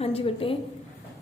हाँ जी बेटे,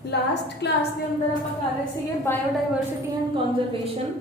last class के अंदर आप कर रहे थे बायोडाइवर्सिटी एंड कंजरवेशन,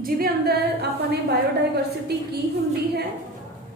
जिदे अंदर आपने बायोडाइवर्सिटी की हुंदी है,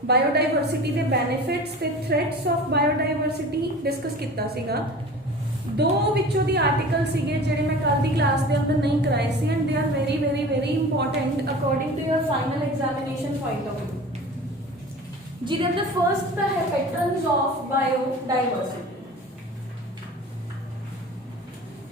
बायोडाइवर्सिटी के बेनिफिट्स ते थ्रेट्स ऑफ बायोडाइवर्सिटी डिस्कस किया सीगा। दो विचों दी आर्टिकल सीगे जिहड़े मैं कल दी क्लास के अंदर नहीं कराए सी and they are very very very important according to your final examination point of view. जिहदे अंदर फर्स्ट दा है patterns of biodiversity.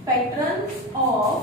Patterns of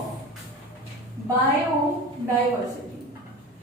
biodiversity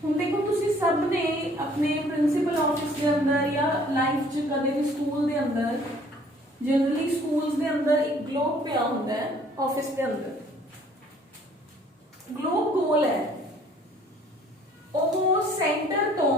हुण देखो तुसी सब ने अपने प्रिंसीपल ऑफिस के अंदर या लाइफ च कदे भी स्कूल के अंदर जनरली स्कूल्स के अंदर एक ग्लोब पिया हुंदा है ऑफिस के अंदर। ग्लोब गोल है, ਉਹ सेंटर तो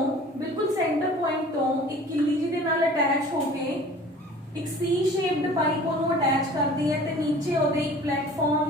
बिल्कुल सेंटर पॉइंट तो एक किल्ली जी दे नाल अटैच होके एक सी शेप्ड पाइप ਉਹਨੂੰ ਅਟੈਚ ਕਰਦੀ ਹੈ ਤੇ ਨੀਚੇ ਉਹਦੇ ਇੱਕ ਪਲੇਟਫਾਰਮ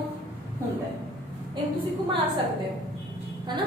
ਹੁੰਦਾ ਹੈ। ਇਹ ਤੁਸੀਂ ਘੁਮਾ ਸਕਦੇ ਹੋ ਹੈਨਾ।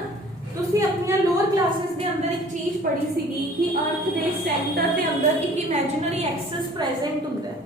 ਤੁਸੀਂ ਆਪਣੀਆਂ ਲੋਅਰ ਕਲਾਸਿਸ ਦੇ ਅੰਦਰ ਇੱਕ ਚੀਜ਼ ਪੜ੍ਹੀ ਸੀਗੀ ਕਿ ਅਰਥ ਦੇ ਸੈਂਟਰ ਦੇ ਅੰਦਰ ਇੱਕ ਇਮੇਜਿਨਰੀ ਐਕਸਿਸ ਪ੍ਰੈਜ਼ੈਂਟ ਹੁੰਦਾ ਹੈ।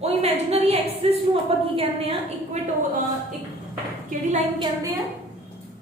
ਉਹ ਇਮੇਜਿਨਰੀ ਐਕਸਿਸ ਨੂੰ ਆਪਾਂ ਕੀ ਕਹਿੰਦੇ ਆ, ਇੱਕ ਕਿਹੜੀ ਲਾਈਨ ਕਹਿੰਦੇ ਆ,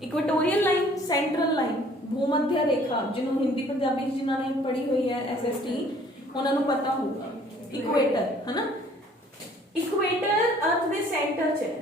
ਇਕੁਏਟੋਰੀਅਲ ਲਾਈਨ, ਸੈਂਟਰਲ ਲਾਈਨ, ਭੂਮੱਧ ਰੇਖਾ, ਜਿਹਨੂੰ ਹਿੰਦੀ ਪੰਜਾਬੀ ਜਿਨ੍ਹਾਂ ਨੇ ਪੜ੍ਹੀ ਹੋਈ ਹੈ ਐਸਐਸਟੀ ਉਹਨਾਂ ਨੂੰ ਪਤਾ ਹੋਊਗਾ। इक्वेटर है ना, इक्वेटर अर्थ के सेंटर च है।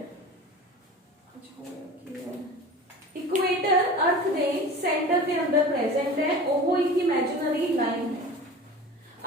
इक्वेटर अर्थ के सेंटर के अंदर प्रेजेंट है, वो एक इमेजिनरी लाइन है।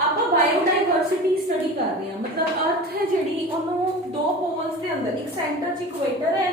आप बायोडाइवर्सिटी स्टडी कर रहे हैं, मतलब अर्थ है जिहड़ी ओनू दो पोल्स के अंदर, एक सेंटर च इक्वेटर है,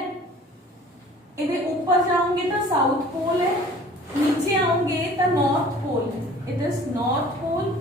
इहदे ऊपर जाओगे तो साउथ पोल है, नीचे आओगे तो नॉर्थ पोल है। इट इज नॉर्थ पोल,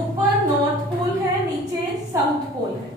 ऊपर नॉर्थ पोल है, नीचे साउथ पोल है।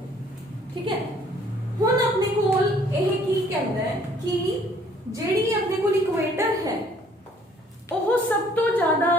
ठीक है, हुण अपने कोल यह की कहता है कि जेड़ी अपने कोल इक्वेटर है वो सब तो ज्यादा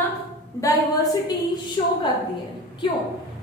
डाइवर्सिटी शो करती है। क्यों?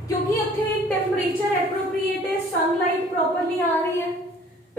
क्योंकि उत्थे टेंपरेचर एप्रोप्रिएट है, सनलाइट प्रॉपरली आ रही है,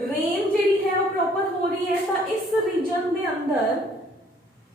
रेन जेड़ी है वो प्रॉपर हो रही है। तो इस रीजन के अंदर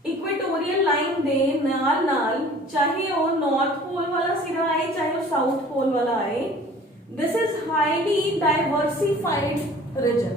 इक्वेटोरियल लाइन दे नाल नाल चाहे वो नॉर्थ पोल वाला सिरा आए चाहे वो साउथ पोल वाला आए, this is highly diversified region.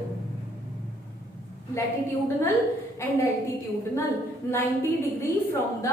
Latitudinal and altitudinal 90 degree from the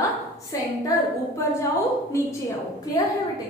centre, ऊपर जाओ नीचे आओ। क्लियर है बेटे?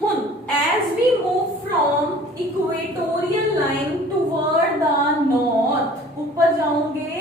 हुन as we move from equatorial line toward the north, ऊपर जाओगे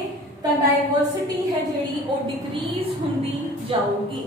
तो डाइवर्सिटी है जेड़ी वो डिक्रीज हुंदी जाऊगी।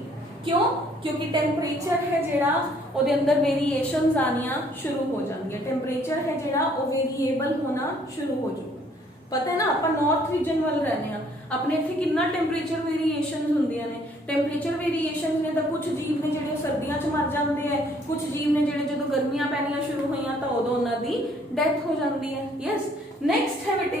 क्यों? क्योंकि टेंपरेचर है जेड़ा ओदे अंदर वेरिएशंस आनियां शुरू हो जाएंगे, टेंपरेचर है जेड़ा वो वेरिएबल होना शुरू हो जाऊगा। पता है ना, आप नॉर्थ रीजन वाल रहने हैं, अपने इत्थे कितना टेंपरेचर वेरिएशंस हुंदियां ने। टेंपरेचर वेरिएशंस ने तो कुछ जीव ने जेड़े सर्दियां च मर जाते हैं, कुछ जीव ने जेड़े जदों गर्मियां पैनियां शुरू होईयां तो उदों उन्हां दी डेथ हो जाती है। यस, नैक्सट है बेटे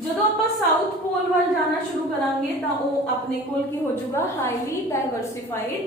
जदों आपां साउथ पोल वाल जाना शुरू करांगे तो वो अपने कोल की हो जाऊगा हाईली डाइवर्सिफाइड,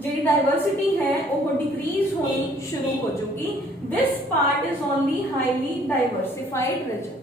जिहड़ी डाइवर्सिटी है वो डिक्रीज होनी शुरू हो जाऊगी। This part is only highly diversified region.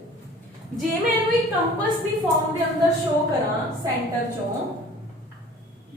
जे मैं इहनूं एक कंपस दी फॉर्म दे अंदर शो करा सेंटर चों,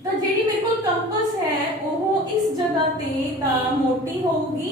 तो जिहड़ी मेरे कोल कंपस है वो इस जगह ते तां मोटी होगी,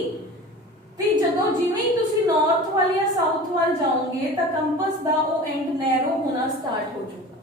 ते जदों जिवें ही तुसी नॉर्थ वाल या साउथ वाल जाओगे तो कंपस दा वो एंड नैरो होना स्टार्ट हो जाएगा।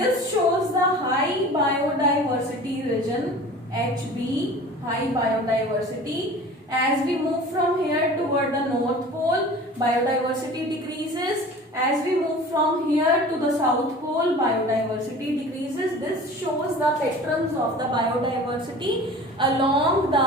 This shows the high biodiversity region HB, high biodiversity. As we move from here toward the north pole, biodiversity decreases. As we move from here to the south pole, biodiversity decreases. This shows the patterns of the biodiversity along the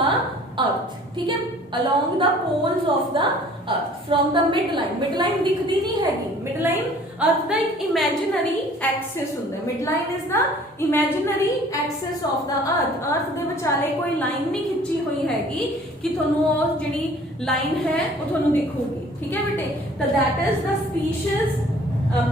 earth. ठीक है, along the poles of the earth from the midline. Midline दिखती नहीं हैगी, midline अर्थ का एक imaginary axis होता है। Midline is the imaginary axis of the earth. Earth के विचाले कोई लाइन नहीं खिंची हुई हैगी कि थोनों जिहड़ी लाइन है वो थोनों दिखूगी। ठीक है बेटे, तो that is the species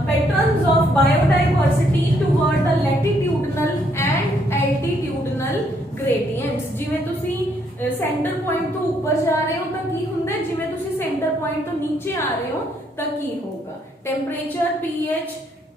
patterns of biodiversity toward the latitudinal and altitudinal gradients. जिवें तुसी सेंटर पॉइंट तो ऊपर जा रहे हो तो की हुंदा है, जिवें तुसी सेंटर पॉइंट तो नीचे आ रहे हो तो की होगा। टेंपरेचर, पीएच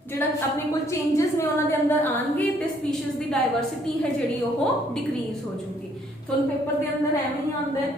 जिहड़ा अपने कोल चेंजेस ने उन्हां दे अंदर आएंगे ते स्पीशीज दी डाइवर्सिटी है जिहड़ी ओह डिक्रीज हो जाऊगी। तुहानूं पेपर दे अंदर एवें ही आंदा है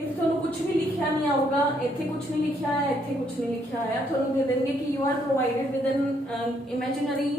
इफ ਤੁਹਾਨੂੰ ਕੁਝ ਵੀ ਲਿਖਿਆ ਨਹੀਂ ਆਊਗਾ, ਇੱਥੇ ਕੁਝ ਨਹੀਂ ਲਿਖਿਆ ਹੈ, ਇੱਥੇ ਕੁਝ ਨਹੀਂ ਲਿਖਿਆ ਹੈ, ਤੁਹਾਨੂੰ ਦੇ ਦੇਣਗੇ ਕਿ you are provided with an imaginary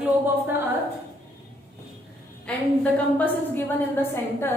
globe of the earth and the compass is given in the center.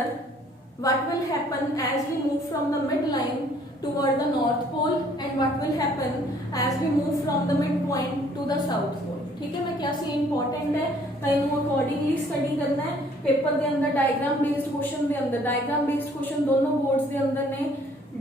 What will happen as we move from the midline toward the north pole and what will happen as we move from the midpoint to the south pole? ठीक है, मैं क्या सी important है, मैं इन्हों accordingly study करना है। Paper के अंदर डायग्राम बेस्ड क्वेश्चन के अंदर, डायग्राम बेस्ड क्वेश्चन दोनों बोर्ड्स के अंदर ने।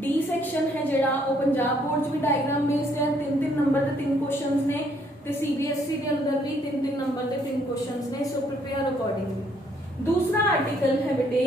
डी सैक्शन है जिहड़ा वो पंजाब बोर्ड भी डायग्राम बेस्ड है, 3-3 नंबर के 3 क्वेश्चंस ने, ते सीबीएसई के अंदर भी 3-3 नंबर के 3 क्वेश्चंस ने। So prepare accordingly. दूसरा आर्टिकल है बेटे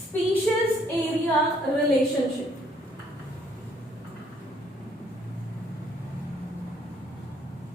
species area relationship.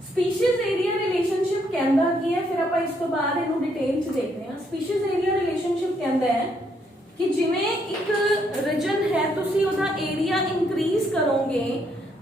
Species area relationship कहता की है, फिर आप इस तो बाद इन्हों डिटेल च देखते हैं। स्पीशीज एरिया रिलेशनशिप कहता है कि जिमें एक रीजन है, तुसी ओदा एरिया इंक्रीज करोगे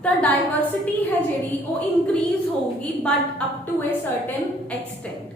तो डाइवर्सिटी है जिहड़ी वो इंक्रीज होगी, but up to a certain extent.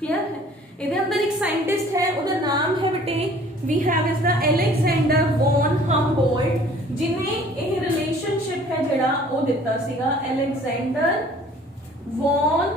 Clear है? इहदे अंदर एक साइंटिस्ट है, उहदा नाम है बेटे we have is the Alexander von Humboldt, जिन्हें यह रिलेशनशिप है जिहड़ा वो दिता सीगा, अलेक्जेंडर वॉन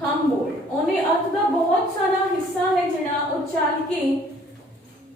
हम्बोल्ट। उन्हें अर्थ का बहुत सारा हिस्सा है जिहड़ा वो चल के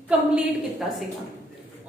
कंप्लीट किया सीगा।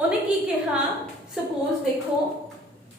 उन्हें की कहा, सपोज देखो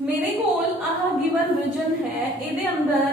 मेरे कोल आह गिवन रीजन है, इहदे अंदर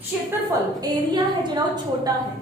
क्षेत्रफल एरिया है जिहड़ा वो छोटा है,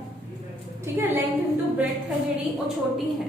ठीक है, लेंथ इनटू ब्रेथ है जिहड़ी वो छोटी है।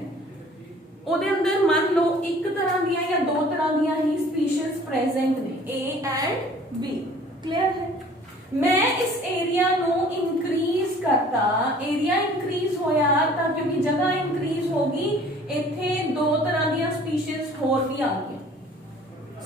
ਉਹਦੇ अंदर मान लो एक तरह दिया या 2 तरह दिया ही स्पीशीज प्रेजेंट ने, ए एंड बी। क्लियर है? मैं इस एरिया नो इंक्रीज करता, एरिया इंक्रीज होया तां क्योंकि जगह इंक्रीज होगी, इत्थे 2 तरह दिया स्पीशीज होर भी आ गई,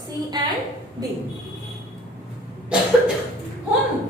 सी एंड डी। हुण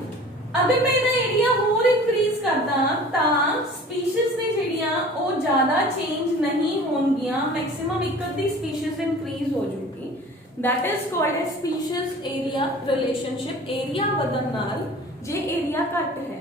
अगर मैं इहदा एरिया होर इंक्रीज करदा तां स्पीशीज ने जिहड़ियां वो ज्यादा चेंज नहीं होणगियां, मैक्सिमम एक अद्धी स्पीशीज इंक्रीज हो जूगी। That is called as species area relationship. Area वधन नाल, जे एरिया घट है,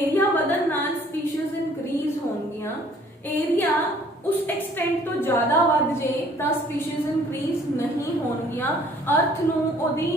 एरिया वधन नाल स्पीशीज इंक्रीज होणगियां, एरिया उस एक्सटेंट तो ज्यादा वध जे तां स्पीशीज इंक्रीज नहीं होणगियां। अर्थ नूं ओदी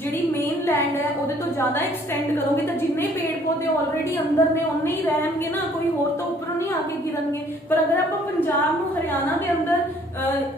जिहड़ी मेन लैंड है उहदे तो ज्यादा एक्सटेंड करोगे तो जिन्ने पेड़ पौधे ऑलरेडी अंदर ने उन्ने ही रहणगे ना, कोई होर तो उपरों नहीं आके गिरनगे। पर अगर आप पंजाब नूं हरियाणा के अंदर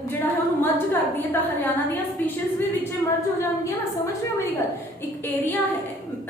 जिहड़ा है उहनूं मर्ज कर दईए तो हरियाणा दी स्पीशीज भी विच मर्ज हो जाणगियां ना। समझ रहे हो मेरी गल? एक एरिया है,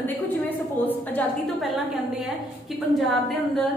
देखो जिवें सपोज आज़ादी तो पहला कहते हैं कि पंजाब के अंदर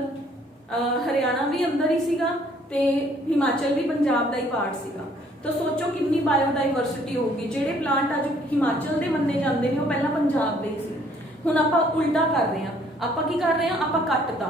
हरियाणा भी अंदर ही सीगा ते हिमाचल भी पंजाब का ही पार्ट सीगा। तो सोचो कितनी बायोडाइवर्सिटी होगी। जेडे प्लांट अज हिमाचल के मन्ने जाते हैं वो पहला पंजाब के ही सी। हुण आपां उल्टा कर रहे हैं, आपां की कर रहे हैं, आपां कटता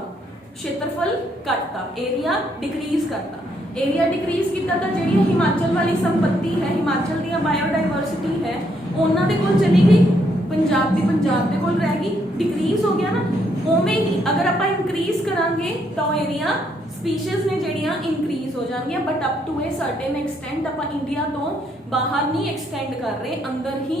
क्षेत्रफल, कटता एरिया, डिक्रीज करता एरिया, डिक्रीज किया तो जिहड़ी हिमाचल वाली संपत्ति है, हिमाचल दी बायोडाइवर्सिटी है, उन्हां दे कोल चली गई, पंजाब दी पंजाब दे कोल रह गई, डिक्रीज हो गया ना। उवें ही अगर आपां इंक्रीज करांगे तो एरिया स्पीशीज ने जिहड़ियां इंक्रीज हो जाएंगियां, but up to a certain extent. आपां इंडिया तो बाहर नहीं एक्सटेंड कर रहे, अंदर ही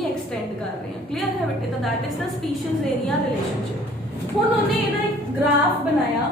एक्सटेंड कर रहे हैं। क्लियर है बेटे? तो that is the species area relationship. हुण उन्होंने इहदा एक ग्राफ बनाया।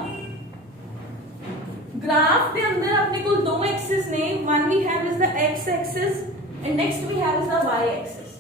ग्राफ के अंदर अपने को 2 एक्सिस ने, one we have is the X axis and next we have is the Y axis.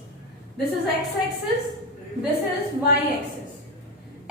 This is X axis, this is Y axis.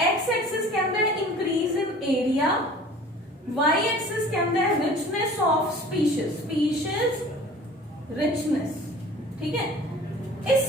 X axis कहता है increase in area, Y axis कहता है richness of species, species richness. ठीक है? इस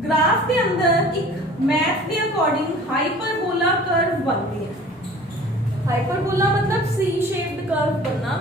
graph के अंदर एक मैथ के अकॉर्डिंग हाइपरबोला कर्व बनती है। हाइपरबोला मतलब सी शेप्ड कर्व बनना।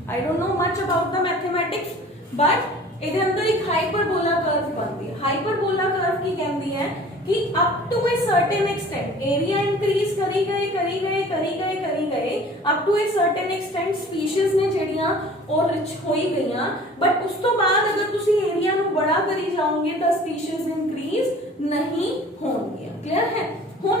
I don't know much about the mathematics, but इहदे अंदर एक हाइपरबोला कर्व बनती है। हाइपरबोला कर्व की कहती है कि up to a certain extent area increase करी गए करी गए करी गए करी गए, up to a certain extent species ने जिहड़ियां और रिच होई गईयां, बट उस तो बाद अगर तुसी एरिया नु बड़ा करी जाओगे तो स्पीशीज इंक्रीज नहीं होंगी। क्लियर है? हुण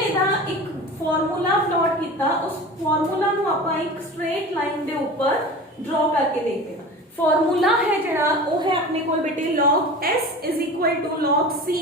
इहदा एक फॉर्मूला प्लॉट किया, उस फॉर्मूला नु आपां एक स्ट्रेट लाइन दे ऊपर ड्रॉ करके देखते हैं। फॉर्मूला है जिहड़ा वो है अपने कोल बेटे log s is equal to log c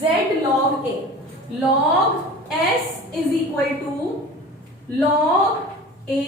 z log a। log s is equal to log a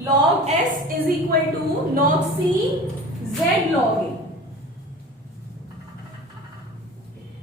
log s is equal to log c z log a।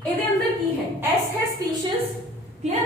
ਇਹਦੇ ਅੰਦਰ ਕੀ ਹੈ, s है स्पीशीज, क्लियर,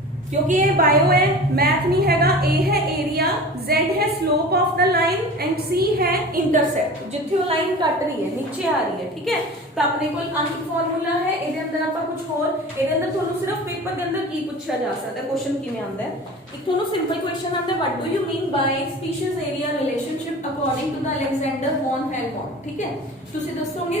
क्योंकि ये बायो है, math नहीं हैगा, a है एरिया, z है slope of the line and c है इंटरसेप्ट, जिथे वो लाइन कट रही है नीचे आ रही है, ठीक है। तो अपने को अंक फॉर्मूला है, ਇਹਦੇ ਅੰਦਰ ਆਪਾਂ ਕੁਝ ਹੋਰ, ਇਹਦੇ ਅੰਦਰ ਤੁਹਾਨੂੰ ਸਿਰਫ ਪੇਪਰ ਦੇ ਅੰਦਰ ਕੀ ਪੁੱਛਿਆ ਜਾ ਸਕਦਾ, ਕੁਐਸਚਨ ਕਿਵੇਂ ਆਉਂਦਾ ਹੈ, ਇੱਕ ਤੁਹਾਨੂੰ ਸਿੰਪਲ ਕੁਐਸਚਨ ਆਉਂਦਾ, what do you mean by species area relationship according to the Alexander von Helmont, ठीक है। ਤੁਸੀਂ ਦੱਸੋਗੇ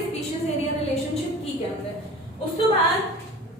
स्पीशीज एरिया रिलेशनशिप ਕੀ ਕਹਿੰਦਾ ਹੈ। ਉਸ ਤੋਂ ਬਾਅਦ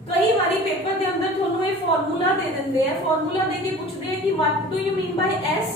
ਕਈ ਵਾਰੀ ਪੇਪਰ ਦੇ ਅੰਦਰ ਤੁਹਾਨੂੰ ਇਹ ਫਾਰਮੂਲਾ ਦੇ ਦਿੰਦੇ ਆ, ਫਾਰਮੂਲਾ ਦੇ ਕੇ ਪੁੱਛਦੇ ਆ ਕਿ what do you mean bye S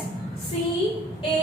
C A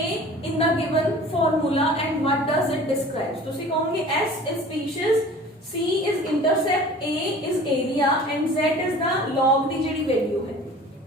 in the given formula and what does it describes। ਤੁਸੀਂ ਕਹੋਗੇ S is species, C is intercept, A is area and Z is the log ਦੀ ਜਿਹੜੀ value ਹੈ,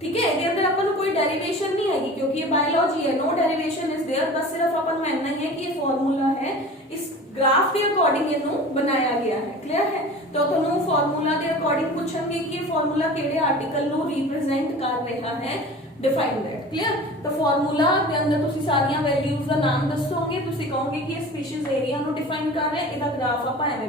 ठीक है। ਇਹਦੇ ਅੰਦਰ ਆਪਾਂ ਨੂੰ ਕੋਈ ਡੈਰੀਵੇਸ਼ਨ ਨਹੀਂ ਹੈਗੀ क्योंकि ये बायोलॉजी है, नो डेरिवेशन इज देयर, बस सिर्फ अपन ਨੂੰ ਇੰਨਾ ਹੀ ਹੈ कि ये ਫਾਰਮੂਲਾ है, इस ग्राफ के अकॉर्डिंग ਇਹਨੂੰ ਬਣਾਇਆ ਗਿਆ ਹੈ, क्लियर है। तो ਤੁਹਾਨੂੰ ਫਾਰਮੂਲਾ ਦੇ ਅਕॉर्डिंग ਪੁੱਛਣਗੇ कि ये ਫਾਰਮੂਲਾ ਕਿਹੜੇ ਆਰਟੀਕਲ ਨੂੰ ਰਿਪਰੈਜ਼ੈਂਟ ਕਰ ਰਿਹਾ ਹੈ, डिफाइन दैट, क्लियर। तो ਫਾਰਮੂਲਾ ਦੇ ਅੰਦਰ ਤੁਸੀਂ ਸਾਰੀਆਂ ਵੈਲਿਊਜ਼ ਦਾ ਨਾਮ ਦੱਸੋਗੇ, ਤੁਸੀਂ ਕਹੋਗੇ ਕਿ ਇਹ ਸਪੀਸੀਜ਼ ਏਰੀਆ ਨੂੰ ਡਿਫਾਈਨ ਕਰ ਰਿਹਾ ਹੈ, ਇਹਦਾ ਗ੍ਰਾਫ ਆਪਾਂ ਐਵੇਂ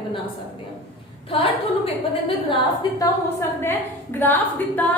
ਬਣਾ ਸਕਦੇ ਹਾਂ। थर्ड ਤੁਹਾਨੂੰ ਪੇਪਰ ਦੇ ਅੰਦਰ ਗ੍ਰਾਫ ਦਿੱਤਾ ਹੋ ਸਕਦਾ ਹੈ, ਗ੍ਰਾਫ ਦਿੱਤਾ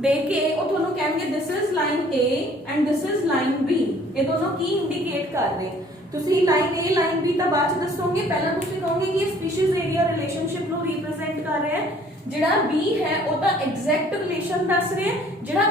ਦੇ ਕੇ ਉਹ ਤੁਹਾਨੂੰ ਕਹਿਣਗੇ this is line A and this is line B, ਇਹ ਦੋਨੋਂ ਕੀ ਇੰਡੀਕੇਟ ਕਰ ਰਹੇ, ਤੁਸੀਂ ਲਾਈਨ A ਲਾਈਨ B ਤਾਂ ਬਾਅਦ ਚ ਦੱਸੋਗੇ, ਪਹਿਲਾਂ ਤੁਸੀਂ ਕਹੋਗੇ ਕਿ ਇਹ ਸਪੀਸੀਜ਼ ਏਰੀਆ ਰਿਲੇਸ਼ਨਸ਼ਿਪ ਨੂੰ ਰਿਪਰੈਜ਼ੈਂਟ ਕਰ ਰਿਹਾ ਹੈ, ਜਿਹੜਾ B है वो ਤਾਂ ਐਗਜ਼ੈਕਟ ਰਿਲੇਸ਼ਨ ਦੱਸ ਰਿਹਾ ਹੈ, ਜਿਹੜਾ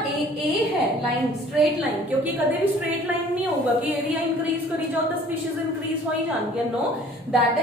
A है ਲਾਈਨ ਸਟ੍ਰੇਟ ਲਾਈਨ, ਕਿਉਂਕਿ ਕਦੇ ਵੀ ਸਟ੍ਰੇਟ ਲਾਈਨ ਨਹੀਂ ਹੋਊਗਾ ਕਿ ਏਰੀਆ ਇਨਕਰੀਜ਼ ਕਰੀ ਜਾਓ ਤਾਂ ਸਪੀਸੀਜ਼ ਇਨਕਰੀਜ਼ ਹੋ ਹੀ ਜਾਣਗੀਆਂ, no that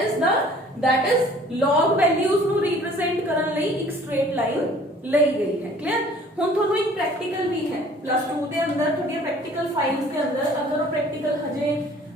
is log values ਨੂੰ ਰਿਪਰੈਜ਼ੈਂਟ ਕਰਨ ਲਈ ਇੱਕ ਸਟ੍ਰੇਟ ਲਾਈਨ ਲਈ ਗਈ ਹੈ, क्लियर। ਹੁਣ ਤੁਹਾਨੂੰ ਇੱਕ ਪ੍ਰੈਕਟੀਕਲ ਵੀ ਹੈ +2 ਦੇ ਅੰਦਰ, ਤੁਹਾਡੀਆਂ ਪ੍ਰੈਕਟੀਕਲ ਫਾਈਲਸ ਦੇ ਅੰਦਰ, ਅਗਰ ਉਹ ਪ੍ਰੈਕਟੀਕਲ ਹਜੇ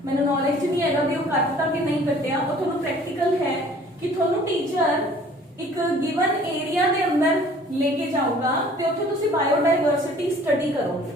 ਮੈਨੂੰ ਨੌਲੇਜ ਨਹੀਂ ਹੈਗਾ ਕਿ ਉਹ ਕੱਟਤਾ ਕਿ ਨਹੀਂ ਕੱਟਿਆ, ਉਹ ਤੁਹਾਨੂੰ ਪ੍ਰੈਕਟੀਕਲ ਹੈ ਕਿ ਤੁਹਾਨੂੰ ਟੀਚਰ ਇੱਕ ਗਿਵਨ ਏਰੀਆ ਦੇ ਅੰਦਰ ਲੈ ਕੇ ਜਾਊਗਾ ਤੇ ਉੱਥੇ ਤੁਸੀਂ ਬਾਇਓਡਾਇਵਰਸਿਟੀ ਸਟੱਡੀ ਕਰੋਗੇ।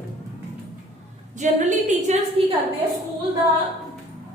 ਜਨਰਲੀ ਟੀਚਰਸ ਕੀ ਕਰਦੇ ਆ, ਸਕੂਲ ਦਾ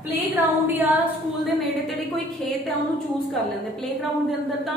ਪਲੇਗਰਾਉਂਡ ਜਾਂ ਸਕੂਲ ਦੇ ਨੇੜੇ ਤੇੜੇ ਕੋਈ ਖੇਤ ਹੈ ਉਹਨੂੰ ਚੂਜ਼ ਕਰ ਲੈਂਦੇ, ਪਲੇਗਰਾਉਂਡ ਦੇ ਅੰਦਰ ਤਾਂ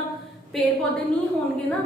ਪੇੜ ਪੌਦੇ ਨਹੀਂ ਹੋਣਗੇ ਨਾ,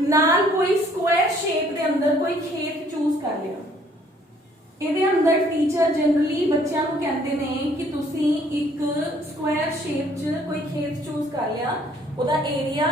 ਨਾਲ ਕੋਈ ਸਕੁਆਇਰ ਸ਼ੇਪ ਦੇ ਅੰਦਰ ਕੋਈ ਖੇਤ ਚੂਜ਼ ਕਰ ਲਿਆ, ਇਹਦੇ ਅੰਦਰ ਟੀਚਰ ਜਨਰਲੀ ਬੱਚਿਆਂ ਨੂੰ ਕਹਿੰਦੇ ਨੇ ਕਿ ਤੁਸੀਂ ਇੱਕ ਸਕੁਆਇਰ ਸ਼ੇਪ 'ਚ ਕੋਈ ਖੇਤ ਚੂਜ਼ ਕਰ ਲਿਆ, ਉਹਦਾ ਏਰੀਆ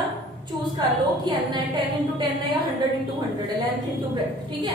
ਚੂਜ਼ ਕਰ ਲਓ ਕਿ n ਹੈ 10x10 ਹੈ ਜਾਂ 100x100 ਹੈ, ਲੈਂਥ ਇਨਟੂ ਬ੍ਰੈਡਥ, ਠੀਕ ਹੈ।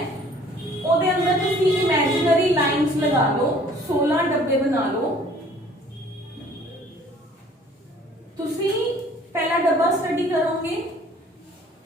ਉਹਦੇ ਅੰਦਰ ਤੁਸੀਂ ਇਮੇਜਿਨਰੀ ਲਾਈਨਸ ਲਗਾ ਲਓ, 16 ਡੱਬੇ ਬਣਾ ਲਓ, ਤੁਸੀਂ ਪਹਿਲਾ ਡੱਬਾ ਸਟੱਡੀ ਕਰੋਗੇ,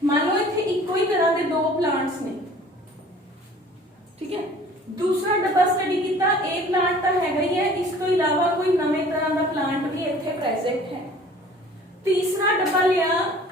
ਮੰਨ ਲਓ ਇੱਥੇ ਇੱਕੋ ਹੀ ਤਰ੍ਹਾਂ ਦੇ ਦੋ ਪਲਾਂਟਸ ਨੇ, ਠੀਕ ਹੈ। दूसरा डब्बा स्टडी किया, एक प्लांट तो हैगा ही है, इसको अलावा कोई नवे तरह का प्लांट भी इत्थे प्रेजेंट है। तीसरा डब्बा लिया,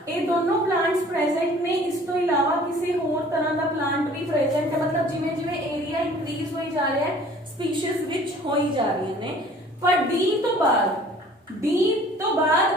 ये दोनों प्लांट्स प्रेजेंट ने, इस तो अलावा किसी और तरह का प्लांट भी प्रेजेंट है, मतलब जिवें जिवें एरिया इंक्रीज होई जा रहा है स्पीशीज विच होई जा रही ने। पर डी तो बाद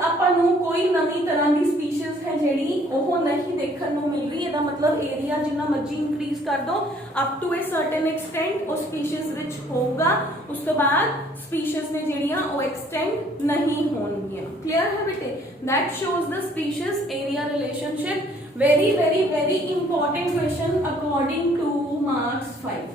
ਆਪਾਂ ਨੂੰ ਕੋਈ ਨਵੀਂ ਤਰ੍ਹਾਂ ਦੀ ਸਪੀਸੀਜ਼ ਹੈ ਜਿਹੜੀ ਉਹ ਨਹੀਂ ਦੇਖਣ ਨੂੰ ਮਿਲ ਰਹੀ, ਇਹਦਾ ਮਤਲਬ ਏਰੀਆ ਜਿੰਨਾ ਮਰਜ਼ੀ ਇਨਕਰੀਜ਼ ਕਰ ਦੋ up to a certain extent ਉਹ ਸਪੀਸੀਜ਼ ਵਿੱਚ ਹੋਊਗਾ, ਉਸ ਤੋਂ ਬਾਅਦ ਸਪੀਸੀਜ਼ ਨੇ ਜਿਹੜੀਆਂ ਉਹ ਐਕਸਟੈਂਡ ਨਹੀਂ ਹੋਣਗੀਆਂ, ਕਲੀਅਰ ਹੈ ਬੇਟੇ। that shows the species area relationship, very very very important question according to marks 5,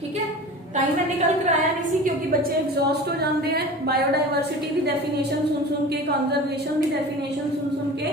ठीक है। टाइम मैंने कल कराया नहीं सी क्योंकि बच्चे एग्जॉस्ट हो जाते हैं, बायोडाइवर्सिटी की डेफिनेशन सुन के, कंजर्वेशन की डेफिनेशन सुन के,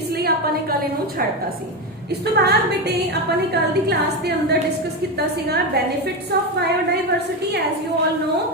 इसलिए आपने कल इनू छाड़ता सी। इस तो बाद बेटे आपने कल की क्लास के अंदर डिस्कस किया सीगा benefits of biodiversity as you all know.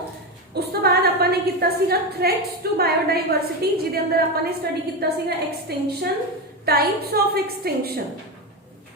उस तो बाद आपने किया सीगा थ्रेट्स टू बायोडाइवर्सिटी, जिहदे अंदर आपने स्टडी किया सीगा एक्सटिंक्शन, टाइप्स ऑफ एक्सटिंक्शन।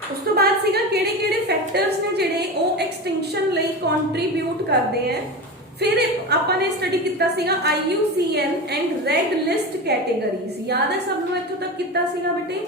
उस तो बाद सीगा केड़े-केड़े फैक्टर्स ने जिहड़े ओ एक्सटिंक्शन लई कंट्रीब्यूट करदे हैं। फिर आपने स्टडी किया सीगा IUCN and red list categories, याद है सब नु इत्थों तक किया सीगा बेटे।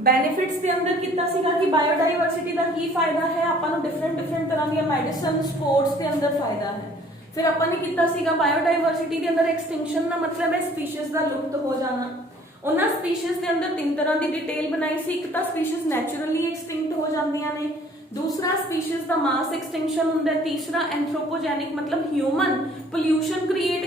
बेनिफिट्स के अंदर किया सीगा कि बायोडाइवर्सिटी का की फायदा है, आपां नु डिफरेंट तरह दी मेडिसिन स्पोर्ट्स के अंदर फायदा है। फिर आपने किया सीगा बायोडाइवर्सिटी के अंदर एक्सटिंक्शन का मतलब है स्पीशीज का लुप्त हो जाना। उन्होंने स्पीशीज के अंदर 3 तरह की डिटेल बनाई सी, एक तो स्पीशीज नैचुरली एक्सटिंक्ट हो जांदियां ने, दूसरा स्पीशीज का मास एक्सटिंक्शन हुंदा है, तीसरा एंथ्रोपोजेनिक मतलब ह्यूमन पोल्यूशन क्रिएट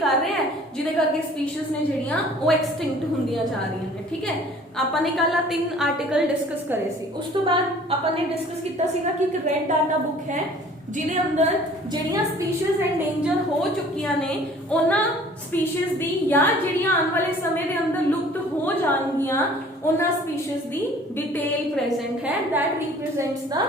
कर रहे हैं जिहदे करके स्पीशीज ने ਜਿਹੜੀਆਂ ਉਹ ਐਕਸਟਿੰਕਟ ਹੁੰਦੀਆਂ ਜਾ ਰਹੀਆਂ ਨੇ। ਠੀਕ ਹੈ, ਆਪਾਂ ਨੇ ਕੱਲ 3 ਆਰਟੀਕਲ ਡਿਸਕਸ ਕਰੇ ਸੀ। ਉਸ ਤੋਂ ਬਾਅਦ ਆਪਾਂ ਨੇ ਡਿਸਕਸ ਕੀਤਾ ਸੀਗਾ ਕਿ ਇੱਕ ਰੈੱਡ ਡਾਟਾ ਬੁੱਕ ਹੈ ਜਿਹਦੇ ਅੰਦਰ ਜਿਹੜੀਆਂ ਸਪੀशीਜ਼ ਐਂਡੇਂਜਰ ਹੋ ਚੁੱਕੀਆਂ ਨੇ ਉਹਨਾਂ ਸਪੀशीਜ਼ ਦੀ ਜਾਂ ਜਿਹੜੀਆਂ ਆਉਣ ਵਾਲੇ ਸਮੇਂ ਦੇ ਅੰਦਰ ਲੁਪਤ ਹੋ ਜਾਣਗੀਆਂ ਉਹਨਾਂ ਸਪੀशीਜ਼ ਦੀ ਡਿਟੇਲ ਪ੍ਰੈਜ਼ੈਂਟ ਹੈ। that represents the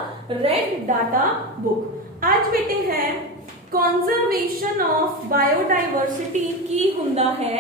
red data book। ਅੱਜ ਬੇਟੇ ਹੈ conservation of biodiversity ਕੀ ਹੁੰਦਾ ਹੈ,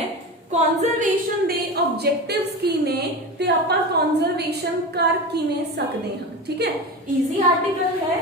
conservation ਦੇ objectives ਕੀ ਨੇ ਤੇ ਆਪਾਂ conservation ਕਰ ਕਿਵੇਂ ਸਕਦੇ ਹਾਂ। ਠੀਕ ਹੈ, easy article ਹੈ,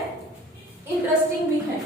interesting भी है,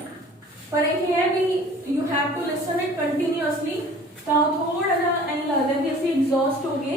पर ਇਹ ਹੈ ਵੀ you have to listen it continuously ਤਾਂ ਥੋੜਾ ਜਿਹਾ ਐਂ ਲੱਗਦਾ ਵੀ ਅਸੀਂ exhaust ਹੋ ਗਏ,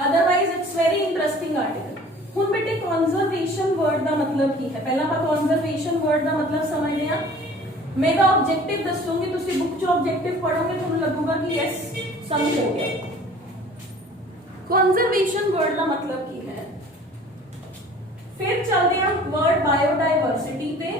otherwise it's very interesting article। ਹੁਣ ਬੇਟੇ conservation word ਦਾ ਮਤਲਬ ਕੀ ਹੈ, ਪਹਿਲਾਂ ਆਪਾਂ conservation word ਦਾ ਮਤਲਬ ਸਮਝਦੇ ਹਾਂ। मैं तो ऑब्जेक्टिव दसूंगी, तुसी बुक चो ऑब्जेक्टिव पढ़ोगे तो लगेगा कि यस समझ हो गया। कंजर्वेशन वर्ड का मतलब की है। फिर चलते हैं वर्ड बायोडाइवर्सिटी पे,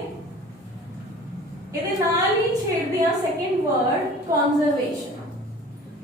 ਇਹਦੇ ਨਾਲ ਹੀ ਛੇੜਦੇ ਆ second word conservation.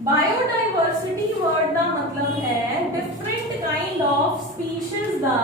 Biodiversity word ਦਾ ਮਤਲਬ ਹੈ ਡਿਫਰੈਂਟ ਕਾਈਂਡ ਆਫ ਸਪੀशीਜ਼ ਦਾ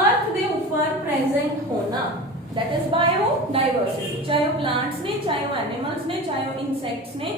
अर्थ ਦੇ ਉੱਪਰ ਪ੍ਰੈਜ਼ੈਂਟ ਹੋਣਾ। That is biodiversity, चाहे वो प्लांट्स ने, चाहे वो एनिमल्स ने, चाहे वो इंसेक्ट्स ने,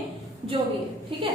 जो भी है। ठीक है,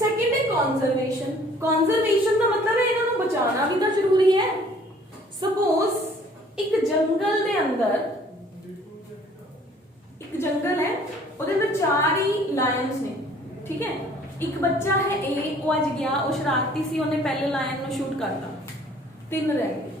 सेकंड है कंजर्वेशन। कंजर्वेशन का मतलब है इन्हों बचाना भी तो जरूरी है। सपोज एक जंगल दे अंदर एक जंगल है, ਉਹਦੇ ਅੰਦਰ 4 ही लायंस ने। ठीक है, एक बच्चा है ए, वो आज गया, वो शरारती सी, ਉਹਨੇ पहले लायन ਨੂੰ शूट करता, 3 रह गए।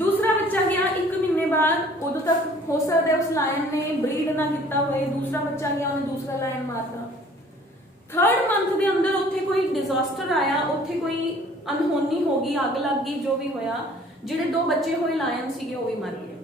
दूसरा बच्चा गया 1 महीने बाद, उदों तक हो सकता है उस लायन ने ब्रीड ना किया होए, दूसरा बच्चा गया उन्हें दूसरा लायन मारता। 3rd मंथ के अंदर उत्थे कोई डिजास्टर आया, उत्थे कोई अनहोनी हो गई, अग लग गई, जो भी होया, जिहड़े 2 बच्चे हुए लायन सीगे वो भी मर गए।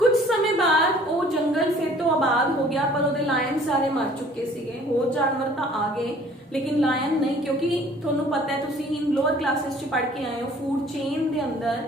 कुछ समय बाद वो जंगल फिर तो आबाद हो गया, पर उहदे लायन सारे मर चुके सीगे। होर जानवर तो आ गए लेकिन लायन नहीं, क्योंकि तुहानूं पता है, तुसीं लोअर क्लासेस च पढ़ के आए हो, फूड चेन के अंदर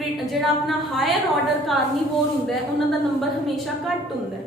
ਜਿਹੜਾ ਆਪਣਾ ਹਾਇਰ ਆਰਡਰ ਕਾਰਨੀਵੋਰ ਹੁੰਦਾ ਹੈ ਉਹਨਾਂ ਦਾ ਨੰਬਰ ਹਮੇਸ਼ਾ ਘੱਟ ਹੁੰਦਾ ਹੈ।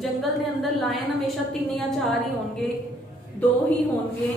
ਜੰਗਲ ਦੇ ਅੰਦਰ ਲਾਇਨ ਹਮੇਸ਼ਾ 3 ਜਾਂ 4 ਹੀ ਹੋਣਗੇ, 2 ਹੀ ਹੋਣਗੇ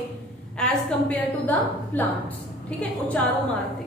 as compare to the plants. ਠੀਕ ਹੈ, ਉਹ ਚਾਰੋਂ ਮਾਰਦੇ।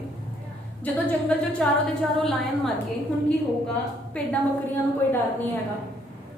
ਜਦੋਂ ਜੰਗਲ ਚੋਂ ਚਾਰੋਂ ਦੇ ਚਾਰੋਂ ਲਾਇਨ ਮਰ ਗਏ, ਹੁਣ ਕੀ ਹੋਊਗਾ? ਭੇਡਾਂ ਬੱਕਰੀਆਂ ਨੂੰ ਕੋਈ ਡਰ ਨਹੀਂ ਹੈਗਾ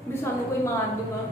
ਵੀ ਸਾਨੂੰ ਕੋਈ ਮਾਰ ਦੂਗਾ।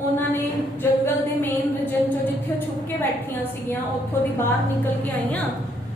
ਉਹਨਾਂ ਨੇ ਜੰਗਲ ਦੇ ਮੇਨ ਰੀਜਨ ਚੋਂ ਜਿੱਥੇ ਛੁਪ ਕੇ ਬੈਠੀਆਂ ਸੀਗੀਆਂ ਉੱਥੋਂ ਦੀ ਬਾਹਰ ਨਿਕਲ ਕੇ ਆਈਆਂ,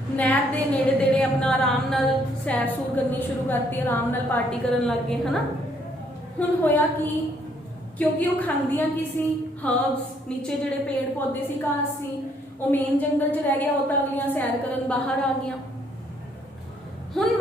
नहर के नेड़े तेड़े अपना आराम नाल सैर सूर करनी शुरू करती, आराम नाल पार्टी करन लग गए, है ना। हुण होया कि क्योंकि वो खांदियां की सी हर्ब्स, नीचे जिहड़े पेड़ पौधे सी, घास सी, वो मेन जंगल च रह गया, वो तां अगलियां सैर करन बाहर आ गईयां। हुण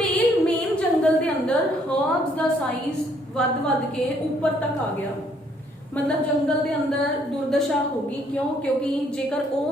मेन जंगल दे अंदर हर्ब्स दा साइज वध के ऊपर तक आ गया, मतलब जंगल दे अंदर दुर्दशा होगी। क्यों? क्योंकि जेकर वो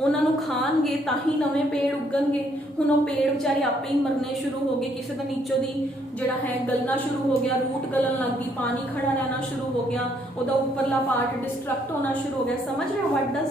ਉਹਨਾਂ ਨੂੰ ਖਾਣਗੇ ਤਾਂ ਹੀ ਨਵੇਂ ਪੇੜ ਉੱਗਣਗੇ। ਹੁਣ ਉਹ ਪੇੜ ਵਿਚਾਰੇ ਆਪੇ ਹੀ ਮਰਨੇ ਸ਼ੁਰੂ ਹੋ ਗਏ, ਕਿਸੇ ਦਾ ਨੀਚੋਂ ਦੀ ਜਿਹੜਾ ਹੈ ਗਲਣਾ ਸ਼ੁਰੂ ਹੋ ਗਿਆ, ਰੂਟ ਗਲਣ ਲੱਗ ਗਈ, ਪਾਣੀ ਖੜਾ ਰਹਿਣਾ ਸ਼ੁਰੂ ਹੋ ਗਿਆ, ਉਹਦਾ ਉੱਪਰਲਾ ਪਾਰਟ ਡਿਸਟਰਕਟ ਹੋਣਾ ਸ਼ੁਰੂ ਹੋ ਗਿਆ। ਸਮਝ ਰਹੇ ਹੋ ਵਾਟ ਡਸ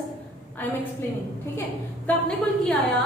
ਆਈ ਐਮ ਐਕਸਪਲੇਨਿੰਗ? ਠੀਕ ਹੈ, ਤਾਂ ਆਪਣੇ ਕੋਲ ਕੀ ਆਇਆ,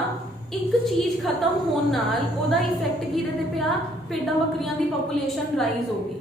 ਇੱਕ ਚੀਜ਼ ਖਤਮ ਹੋਣ ਨਾਲ ਉਹਦਾ ਇਫੈਕਟ ਕਿਹਦੇ ਤੇ ਪਿਆ? ਭੇਡਾਂ ਬੱਕਰੀਆਂ ਦੀ ਪੋਪੂਲੇਸ਼ਨ ਰਾਈਜ਼ ਹੋ ਗਈ,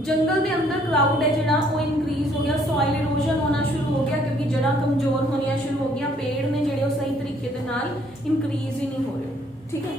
जंगल के अंदर क्राउड है जिहड़ा वो इनक्रीज हो गया, सॉइल इरोजन होना शुरू हो गया क्योंकि जड़ा कमजोर होनिया शुरू हो गया, पेड़ ने जिहड़े सही तरीके दे नाल इनक्रीज ही नहीं हो रहे। ठीक है,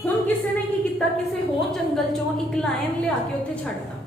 हुण किसी ने की किया, किसी होर जंगल चों एक लायन लिया के उत्थे छड्डता,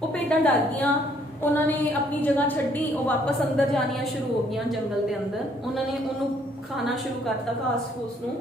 वो भेडां डर गईयां, उन्होंने अपनी जगह छड्डी, वो वापस अंदर जानियां शुरू हो गईयां जंगल के अंदर, उन्होंने उन्होंने खाना शुरू करता घास फूस नूं,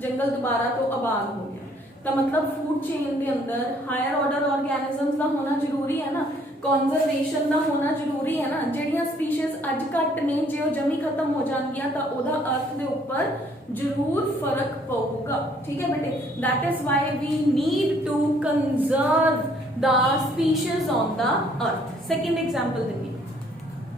जंगल दोबारा तो आबाद हो गया। तो मतलब फूड चेन के अंदर हायर ऑर्डर ऑर्गेनिजम्स का होना जरूरी है ना, कंजरवेशन का होना जरूरी है ना। जिहड़ियां स्पीशीज अज घट ने, जे वो जमी खत्म हो जाएंगियां तो उहदा अर्थ के उपर जरूर फर्क पऊगा। ठीक है बेटे, that is why we need to conserve the species on the earth. Second example देनी,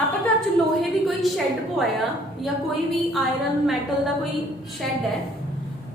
आप घर च लोहे की कोई शैड पवाया या कोई भी आयरन मैटल का कोई शैड है,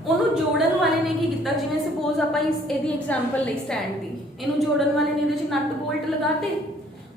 ਉਹਨੂੰ ਜੋੜਨ ਵਾਲੇ ਨੇ ਕੀ ਕੀਤਾ, ਜਿਵੇਂ ਸਪੋਜ਼ ਆਪਾਂ ਇਹਦੀ ਐਗਜ਼ਾਮਪਲ ਲਈ ਸਟੈਂਡ ਦੀ, ਇਹਨੂੰ ਜੋੜਨ ਵਾਲੇ ਨੇ ਇਹਦੇ ਚ ਨਟ ਬੋਲਟ ਲਗਾਤੇ।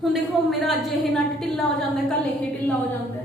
ਹੁਣ ਦੇਖੋ ਮੇਰਾ ਅੱਜ ਇਹ ਨਟ ਢਿੱਲਾ ਹੋ ਜਾਂਦਾ, ਕੱਲ ਇਹ ਢਿੱਲਾ ਹੋ ਜਾਂਦਾ।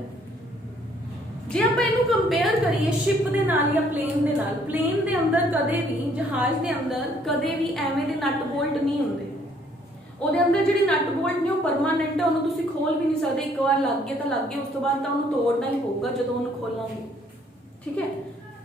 ਜੇ ਆਪਾਂ ਇਹਨੂੰ ਕੰਪੇਅਰ ਕਰੀਏ ਸ਼ਿਪ ਦੇ ਨਾਲ ਜਾਂ ਪਲੇਨ ਦੇ ਨਾਲ, ਪਲੇਨ ਦੇ ਅੰਦਰ ਕਦੇ ਵੀ, ਜਹਾਜ਼ ਦੇ ਅੰਦਰ ਕਦੇ ਵੀ ਐਵੇਂ ਦੇ ਨਟ ਬੋਲਟ ਨਹੀਂ ਹੁੰਦੇ। ਉਹਦੇ ਅੰਦਰ ਜਿਹੜੇ ਨਟ ਬੋਲਟ ਨੇ ਉਹ परमानेंट ਉਹਨੂੰ ਤੁਸੀਂ ਖੋਲ ਵੀ ਨਹੀਂ ਸਕਦੇ, ਇੱਕ ਵਾਰ ਲੱਗ ਗਏ ਤਾਂ ਲੱਗ ਗਏ, ਉਸ ਤੋਂ ਬਾਅਦ ਤਾਂ ਉਹਨੂੰ ਤੋੜਨਾ ਹੀ ਪਊਗਾ ਜਦੋਂ ਉਹਨੂੰ ਖੋਲਾਂਗੇ, ਠੀਕ ਹੈ।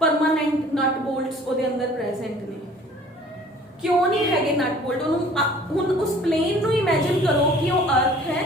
ਪਰਮਾਨੈਂਟ ਨਟ ਬੋਲਟਸ ਉਹਦੇ ਅੰਦਰ ਪ੍ਰੈਜ਼ੈਂਟ ਨੇ। ਕਿਉਂ ਨਹੀਂ ਹੈਗੇ ਨਟ ਬੋਲਟ? ਉਹਨੂੰ ਹੁਣ ਉਸ ਪਲੇਨ ਨੂੰ ਇਮੇਜਿਨ ਕਰੋ ਕਿ ਉਹ ਅਰਥ ਹੈ,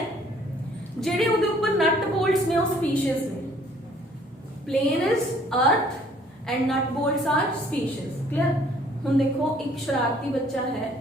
ਜਿਹੜੇ ਉਹਦੇ ਉੱਪਰ ਨਟ ਬੋਲਟਸ ਨੇ ਉਹ ਸਪੀਸ਼ੀਜ਼ ਨੇ। ਪਲੇਨ ਇਜ਼ ਅਰਥ and nut ਬੋਲਟਸ R species. Clear? ਹੁਣ ਦੇਖੋ ਇੱਕ ਸ਼ਰਾਰਤੀ ਬੱਚਾ ਹੈ,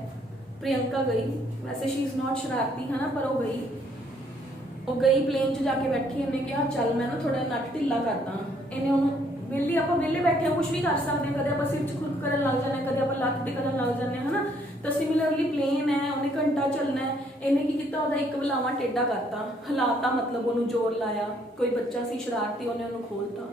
ਪ੍ਰਿयंका गई, वैसे शी इज नॉट शरारती है ना, पर वो गई प्लेन च जाके बैठी, इन्हें कहा चल मैं ना थोड़ा नट ढिला करदा, इन्हें उन्होंने वेले आप वेले बैठे कुछ भी कर सकते हैं, कदे आप सिर च खुद करन लग जाने, कदे आप लत्त ते करन लग जाने, है ना। तो सिमिलरली प्लेन है, उन्हें घंटा चलना है, इन्हें की किया ਉਹਦਾ ਇੱਕ ਬਲਾਵਾ ਟੇਢਾ करता, हिलाता, मतलब ਉਹਨੂੰ जोर लाया। कोई बच्चा सी शरारती, उन्हें ਉਹਨੂੰ खोलता।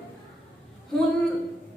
हुण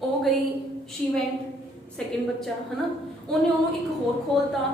ਉਹ गई, शी वेंट, सेकंड बच्चा है ना, उन्हें ਉਹਨੂੰ ਇੱਕ ਹੋਰ खोलता,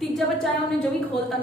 तीजा बच्चा आया, उन्हें जो भी खोलता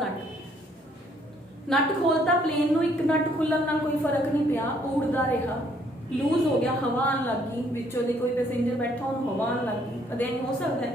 नट खोलता, प्लेन नूं एक नट खुलण नाल कोई फर्क नहीं पिया, उड़दा रहा, लूज हो गया, हवा आन लग गई, विचों दी कोई पैसेंजर बैठा उन्होंने हवा आन लग गई। कदे हो सकता है?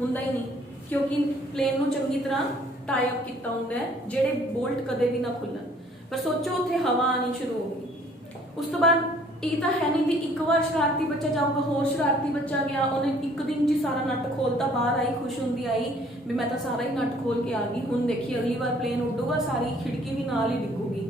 हुंदा ही नहीं, क्योंकि प्लेन नूं चंगी तरह टाई अप कीता हुंदा है, जेड़े बोल्ट कदे भी ना खुलन। पर सोचो उत्थे हवा आनी शुरू हो गई। उस तो बाद ये तो है नहीं भी एक बार शरारती बच्चा जाऊगा, होर शरारती बच्चा गया, उन्हें एक दिन च सारा नट खोलता, बाहर आई, खुश होंदी आई भी मैं तो सारा ही नट खोल के आ गई। हुण देखी अगली बार प्लेन उड़ूगा, सारी खिड़की भी नाल ही डिगूगी,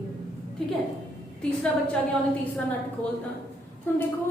ठीक है। तीसरा बच्चा गया, उन्हें तीसरा नट खोलता। हुण देखो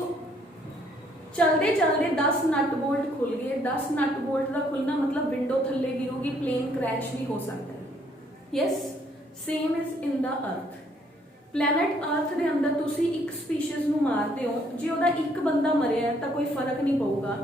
चलते चलते 10 नट बोल्ट खुल गए। 10 नट बोल्ट का खुलना मतलब विंडो थल्ले गिरूगी, प्लेन क्रैश भी हो सकता है। Yes, same is in the earth. Planet earth के अंदर तुसी एक स्पीशीज नूं मारते हो, जे उहदा एक बंदा मरिया तो कोई फर्क नहीं पऊगा,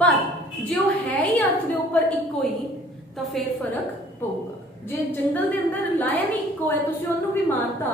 पर जे वो है ही अर्थ के उपर इको ही तो फिर फर्क पऊगा। जे जंगल के अंदर लायन इको है, तुसी उहनूं भी मारता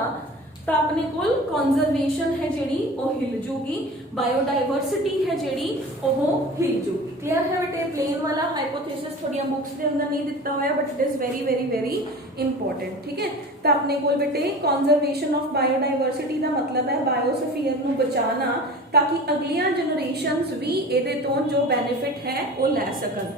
तो अपने कोल कॉन्जरवेशन है जिहड़ी वो हिल जूगी, बायोडाइवर्सिटी है जिहड़ी वो हिल जूगी। क्लियर है बेटे? प्लेन वाला हाइपोथेसिस थोड़ी बुक्स के अंदर नहीं दिता हुआ, but it is very very very important, ठीक है। तो अपने कोल बेटे कॉन्जरवेशन ऑफ बायोडाइवर्सिटी का मतलब है बायोस्फीयर नूं बचाना, ताकि अगलियां जनरेशनस भी इहदे तो जो बेनिफिट है वो लै सकन।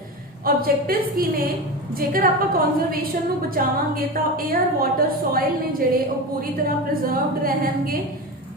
ऑब्जेक्टिव्स की ने, जेकर आप कॉन्जरवेशन नूं बचावांगे तो एयर वाटर सॉइल ने जिहड़े वो पूरी तरह प्रिजर्वड रहणगे,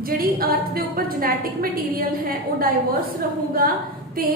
जिहड़ी अर्थ के उपर जेनेटिक मटीरियल है वो डाइवर्स रहूगा, ते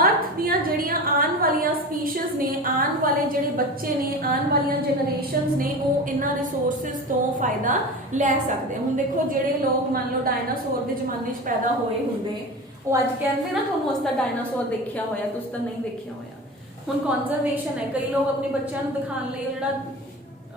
अर्थ दियां जिहड़ियां आने वालियां स्पीशीज ने, आने वाले जिहड़े बच्चे ने, आने वालियां जनरेशनस ने वो इन्हां रिसोर्सिस तो फायदा लै सकदे। हुण देखो जिहड़े लोग मान लो डायनासोर के जमाने च पैदा होए हुंदे, वो अज कहंदे ना तुहानूं असीं तां डायनासोर देखिया होया, तुसीं तां नहीं देखिया होया। हुण कॉन्जरवेशन है, कई लोग अपने बच्चों को दिखाने लिए जिहड़ा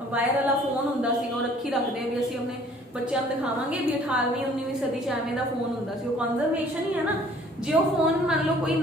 वायर वाला फोन हुंदा सी वो रखी रखते हैं भी असीं अपने बच्चों को दिखावांगे भी 18वीं 19वीं सदी च एवें दा फोन हुंदा सी, वो कॉन्जरवेशन ही है ना। जे वो फोन मान लो कोई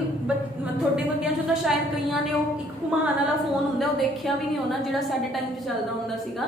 थोड़े बच्चों चों तां शायद कईयां ने वो एक घुमाण वाला फोन हुंदा, वो देखिया भी नहीं होना, जिहड़ा साडे टाइम च चलदा हुंदा सीगा,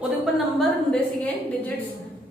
ਉਹਦੇ ਉੱਪਰ नंबर ਹੁੰਦੇ ਸੀਗੇ डिजिट्स,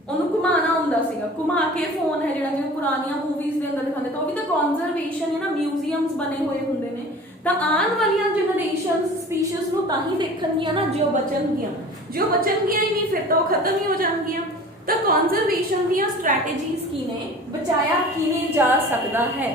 ਉਹਨੂੰ ਘੁਮਾਣਾ ਹੁੰਦਾ ਸੀਗਾ, ਘੁਮਾ ਕੇ ਫੋਨ ਹੈ ਜਿਹੜਾ ਜਿਵੇਂ ਪੁਰਾਣੀਆਂ ਮੂਵੀਜ਼ ਦੇ ਅੰਦਰ ਦਿਖਾਉਂਦੇ, ਤਾਂ ਉਹ ਵੀ ਤਾਂ ਕਨਜ਼ਰਵੇਸ਼ਨ ਹੈ ਨਾ, ਮਿਊਜ਼ੀਅਮਸ ਬਣੇ ਹੋਏ ਹੁੰਦੇ ਨੇ। ਤਾਂ ਆਉਣ ਵਾਲੀਆਂ ਜਨਰੇਸ਼ਨਸ ਸਪੀਸ਼ੀਜ਼ ਨੂੰ ਤਾਂ ਹੀ ਦੇਖਣਗੀਆਂ ਨਾ ਜੇ ਉਹ ਬਚਣਗੀਆਂ, ਜੇ ਉਹ ਬਚਣਗੀਆਂ ਹੀ ਨਹੀਂ ਫਿਰ ਤਾਂ ਉਹ ਖਤਮ ਹੀ ਹੋ ਜਾਣਗੀਆਂ। ਤਾਂ ਕਨਜ਼ਰਵੇਸ਼ਨ ਦੀਆਂ ਸਟ੍ਰੈਟੇਜੀਜ਼ ਕੀ ਨੇ, ਬਚਾਇਆ ਕਿਵੇਂ ਜਾ ਸਕਦਾ ਹੈ?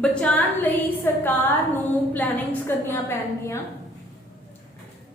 ਬਚਾਉਣ ਲਈ ਸਰਕਾਰ ਨੂੰ ਪਲੈਨਿੰਗਸ ਕਰਨੀਆਂ ਪੈਣਗੀਆਂ।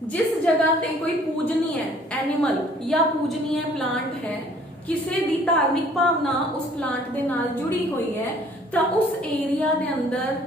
जिस जगह ते कोई पूजनीय एनिमल या पूजनीय प्लांट है, किसी दी धार्मिक भावना उस प्लांट दे नाल जुड़ी हुई है, तो उस एरिया दे अंदर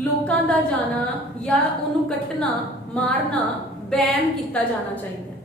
लोकां दा जाना या उन्हों कटना मारना बैन किया जाना चाहिए।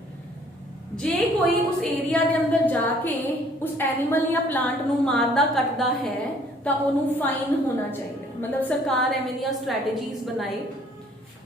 जे कोई उस एरिया दे अंदर जाके उस एनिमल या प्लांट नूं मारदा कटदा है तो उन्हों फाइन होना चाहिए। मतलब सरकार एवें दियां स्ट्रैटेजीज बनाए,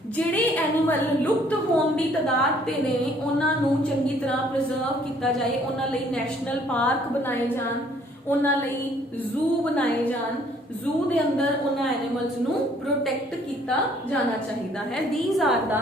ਜਿਹੜੇ ਐਨੀਮਲ ਲੁਪਤ ਹੋਣ ਦੀ ਤਾਦਾਦ ਤੇ ਨੇ ਉਹਨਾਂ ਨੂੰ ਚੰਗੀ ਤਰ੍ਹਾਂ ਪ੍ਰੀਜ਼ਰਵ ਕੀਤਾ ਜਾਏ, ਉਹਨਾਂ ਲਈ ਨੈਸ਼ਨਲ ਪਾਰਕ ਬਣਾਏ ਜਾਣ, ਉਹਨਾਂ ਲਈ ਜ਼ੂ ਬਣਾਏ ਜਾਣ, ਜ਼ੂ ਦੇ ਅੰਦਰ ਉਹਨਾਂ ਐਨੀਮਲਸ ਨੂੰ ਪ੍ਰੋਟੈਕਟ ਕੀਤਾ ਜਾਣਾ ਚਾਹੀਦਾ ਹੈ। These are the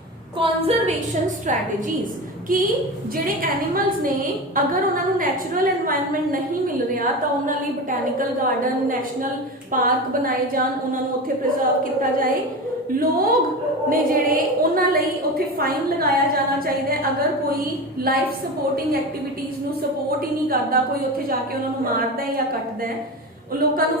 conservation strategies ਕਿ ਜਿਹੜੇ ਐਨੀਮਲਸ ਨੇ ਅਗਰ ਉਹਨਾਂ ਨੂੰ ਨੈਚੁਰਲ এনवायरमेंट ਨਹੀਂ ਮਿਲ ਰਿਹਾ ਤਾਂ ਉਹਨਾਂ ਲਈ ਬੋਟੈਨੀਕਲ ਗਾਰਡਨ, ਨੈਸ਼ਨਲ ਪਾਰਕ ਬਣਾਏ ਜਾਣ, ਉਹਨਾਂ ਨੂੰ ਉੱਥੇ ਪ੍ਰੀਜ਼ਰਵ ਕੀਤਾ ਜਾਏ। ਲੋਕ ਨੇ ਜਿਹੜੇ ਉਹਨਾਂ ਲਈ ਉੱਥੇ ਫਾਈਨ ਲਗਾਇਆ ਜਾਣਾ ਚਾਹੀਦਾ ਹੈ ਅਗਰ ਕੋਈ ਲਾਈਫ ਸਪੋਰਟਿੰਗ ਐਕਟੀਵਿਟੀਜ਼ ਨੂੰ ਸਪੋਰਟ ਹੀ ਨਹੀਂ ਕਰਦਾ, ਕੋਈ ਉੱਥੇ ਜਾ ਕੇ ਉਹਨਾਂ ਨੂੰ ਮਾਰਦਾ ਹੈ ਜਾਂ ਕੱਟਦਾ ਹੈ, ਉਹ ਲੋਕਾਂ ਨੂੰ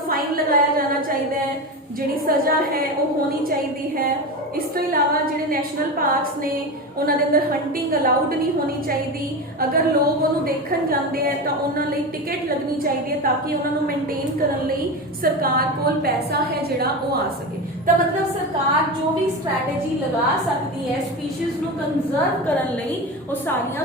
ਫਾਈਨ ਲਗਾਇਆ ਜਾਣਾ ਚਾਹੀਦਾ ਹੈ। ਜਿਹੜੀ ਸਜ਼ਾ ਹੈ ਉਹ ਹੋਣੀ ਚਾਹੀਦੀ ਹੈ। इस तो इलावा ਜਿਹੜੇ ਨੈਸ਼ਨਲ ਪਾਰਕਸ ਨੇ ਉਹਨਾਂ ਦੇ ਅੰਦਰ ਹੰਟਿੰਗ ਅਲਾਉਡ ਨਹੀਂ ਹੋਣੀ ਚਾਹੀਦੀ। ਅਗਰ ਲੋਕ ਉਹਨੂੰ ਦੇਖਣ ਜਾਂਦੇ ਹੈ ਤਾਂ ਉਹਨਾਂ ਲਈ ਟਿਕਟ ਲੱਗਣੀ ਚਾਹੀਦੀ ਹੈ ਤਾਂ ਕਿ ਉਹਨਾਂ ਨੂੰ ਮੇਨਟੇਨ ਕਰਨ ਲਈ ਸਰਕਾਰ ਕੋਲ ਪੈਸਾ ਹੈ ਜਿਹੜਾ ਉਹ ਆ ਸਕੇ। ਤਾਂ ਮਤਲਬ ਸਰਕਾਰ ਜੋ ਵੀ ਸਟ੍ਰੈਟੇਜੀ ਲਗਾ ਸਕਦੀ ਹੈ ਸਪੀਸ਼ੀਜ਼ ਨੂੰ ਕੰਜ਼ਰਵ ਕਰਨ ਲਈ ਉਹ ਸਾਰੀਆਂ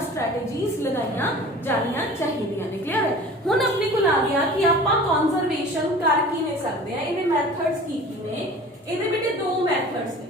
ਸਟ੍ਰੈਟੇਜੀਜ਼ ਲਗਾਈਆਂ ਜਾਣੀਆਂ ਚਾਹੀਦੀਆਂ ਨੇ। ਕਲੀਅਰ ਹੈ। ਹੁਣ ਆਪਣੇ ਕੋਲ ਆ ਗਿਆ ਕਿ ਆਪਾਂ ਕੰਜ਼ਰਵੇਸ਼ਨ ਕਰ ਕਿਵੇਂ ਸਕਦੇ ਆ, ਇਹਦੇ ਮੈਥਡਸ ਕੀ ਨੇ। ਇਹਦੇ ਬੇਟੇ ਦੋ ਮੈਥਡਸ ਨੇ,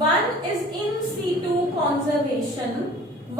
one is in situ conservation,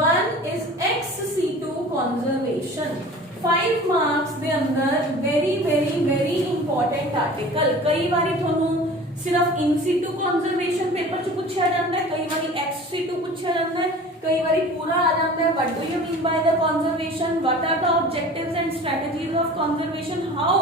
one is ex situ conservation। 5 marks ਦੇ ਅੰਦਰ very important article। ਕਈ ਵਾਰੀ ਤੁਹਾਨੂੰ ਸਿਰਫ in situ conservation ਪੇਪਰ ਚ ਪੁੱਛਿਆ ਜਾਂਦਾ ਹੈ, ਕਈ ਵਾਰੀ ex situ ਪੁੱਛਿਆ ਜਾਂਦਾ ਹੈ, ਕਈ ਵਾਰੀ ਪੂਰਾ ਆ ਜਾਂਦਾ ਹੈ what do you mean by the conservation, what are the objectives and strategies of conservation, how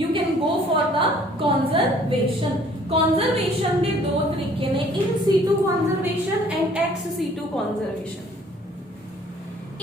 you can go for the conservation। conservation ਦੇ ਦੋ ਤਰੀਕੇ ਨੇ, in situ conservation and ex situ conservation।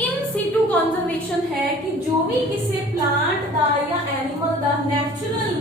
in situ conservation ਹੈ ਕਿ ਜੋ ਵੀ ਕਿਸੇ plant ਦਾ ਜਾਂ animal ਦਾ natural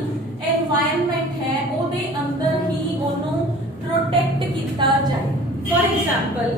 environment है ਉਹਦੇ ਅੰਦਰ ਹੀ ਉਹਨੂੰ ਪ੍ਰੋਟੈਕਟ ਕੀਤਾ ਜਾਏ। ਫॉर एग्जांपल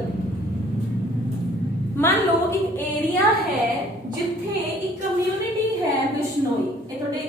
मान लो एक एरिया है जिथे एक कम्युनिटी है बिश्नोई, ये ਤੁਹਾਡੇ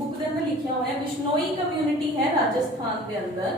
बुक ਦੇ ਅੰਦਰ ਲਿਖਿਆ ਹੋਇਆ है बिश्नोई कम्युनिटी है राजस्थान के अंदर।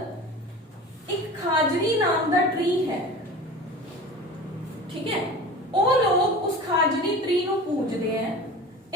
एक खाजरी नाम ਦਾ ट्री है, ठीक है। ਉਹ लोग उस खाजरी ट्री ਨੂੰ ਪੂਜਦੇ हैं।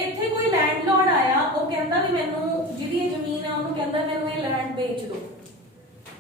ਇੱਥੇ ਕੋਈ ਲੈਂਡਲॉर्ड ਆਇਆ, ਉਹ ਕਹਿੰਦਾ ਵੀ ਮੈਨੂੰ ਜਿਹੜੀ ਇਹ ਜ਼ਮੀਨ ਹੈ ਉਹਨੂੰ ਕਹਿੰਦਾ ਮੈਨੂੰ ਇਹ ਲੈਂਡ ਵੇਚ ਦਿਓ,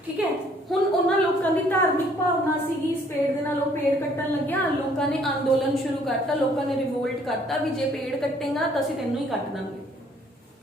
ਠੀਕ ਹੈ। ਹੁਣ ਉਹਨਾਂ ਲੋਕਾਂ ਦੀ ਧਾਰਮਿਕ ਭਾਵਨਾ ਸੀਗੀ ਇਸ ਪੇੜ ਦੇ ਨਾਲ, ਉਹ ਪੇੜ ਕੱਟਣ ਲੱਗਿਆ, ਲੋਕਾਂ ਨੇ ਅੰਦੋਲਨ ਸ਼ੁਰੂ ਕਰਤਾ, ਲੋਕਾਂ ਨੇ ਰਿਵੋਲਟ ਕਰਤਾ ਵੀ ਜੇ ਪੇੜ ਕੱਟੇਗਾ ਤਾਂ ਅਸੀਂ ਤੈਨੂੰ ਹੀ ਕੱਟ ਦਾਂਗੇ,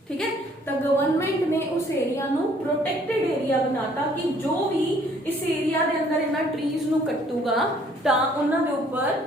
ਠੀਕ ਹੈ। ਤਾਂ ਗਵਰਨਮੈਂਟ ਨੇ ਉਸ ਏਰੀਆ ਨੂੰ ਪ੍ਰੋਟੈਕਟਡ ਏਰੀਆ ਬਣਾਤਾ ਕਿ ਜੋ ਵੀ ਇਸ ਏਰੀਆ ਦੇ ਅੰਦਰ ਇਹਨਾਂ ਟਰੀਜ਼ ਨੂੰ ਕੱਟੂਗਾ ਤਾਂ ਉਹਨਾਂ ਦੇ ਉੱਪਰ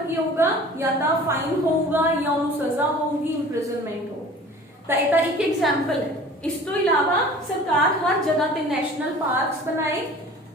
ਕੀ ਹੋਊਗਾ, ਜਾਂ ਤਾਂ ਫਾਈਨ ਹੋਊਗਾ ਜਾਂ ਉਹਨੂੰ ਸਜ਼ਾ ਹੋਊਗੀ, ਇੰਪ੍ਰਿਜ਼ਨਮੈਂਟ ਹੋਊਗੀ। ਤਾਂ ਇਹ ਤਾਂ ਇੱਕ ਐਗਜ਼ਾਮਪਲ ਹੈ। ਇਸ ਤੋਂ ਇਲਾਵਾ ਸਰਕਾਰ ਹਰ ਜਗ੍ਹਾ ਤੇ ਨੈਸ਼ਨਲ ਪਾਰਕਸ ਬਣਾਏ,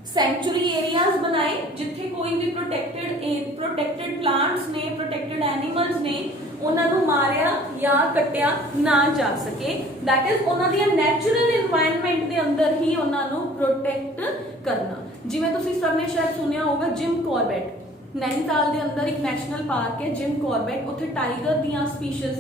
ਸੈਂਚੁਰੀ ਏਰੀਆਜ਼ ਬਣਾਏ ਜਿੱਥੇ ਕੋਈ ਵੀ ਪ੍ਰੋਟੈਕਟਡ ਪਲਾਂਟਸ ਨੇ, ਪ੍ਰੋਟੈਕਟਡ ਐਨੀਮਲਸ ਨੇ, ਉਹਨਾਂ ਨੂੰ ਮਾਰਿਆ ਜਾਂ ਕੱਟਿਆ ਨਾ ਜਾ ਸਕੇ। ਦੈਟ ਇਜ਼ ਉਹਨਾਂ ਦੀਆਂ ਨੈਚੁਰਲ এনवायरमेंट ਦੇ ਅੰਦਰ ਹੀ ਉਹਨਾਂ ਨੂੰ ਪ੍ਰੋਟੈਕਟ ਕਰਨਾ। ਜਿਵੇਂ ਤੁਸੀਂ ਸਭ ਨੇ ਸ਼ਾਇਦ ਸੁਣਿਆ ਹੋਗਾ ਜਿਮ ਕਾਰਬੇਟ, ਨੈਨੀਤਾਲ ਦੇ ਅੰਦਰ ਇੱਕ ਨੈਸ਼ਨਲ ਪਾਰਕ ਹੈ ਜਿਮ ਕਾਰਬੇਟ। ਉੱਥੇ ਟਾਈਗਰ ਦੀਆਂ ਸਪੀਸ਼ੀਜ਼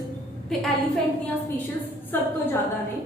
ਤੇ ਐਲੀਫੈਂਟ ਦੀਆਂ ਸਪੀਸ਼ੀਜ਼ ਸਭ ਤੋਂ ਜ਼ਿਆਦਾ ਨੇ।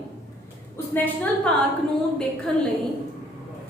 ਉਸ ਨੈਸ਼ਨਲ ਪਾਰਕ ਨੂੰ ਦੇਖਣ ਲਈ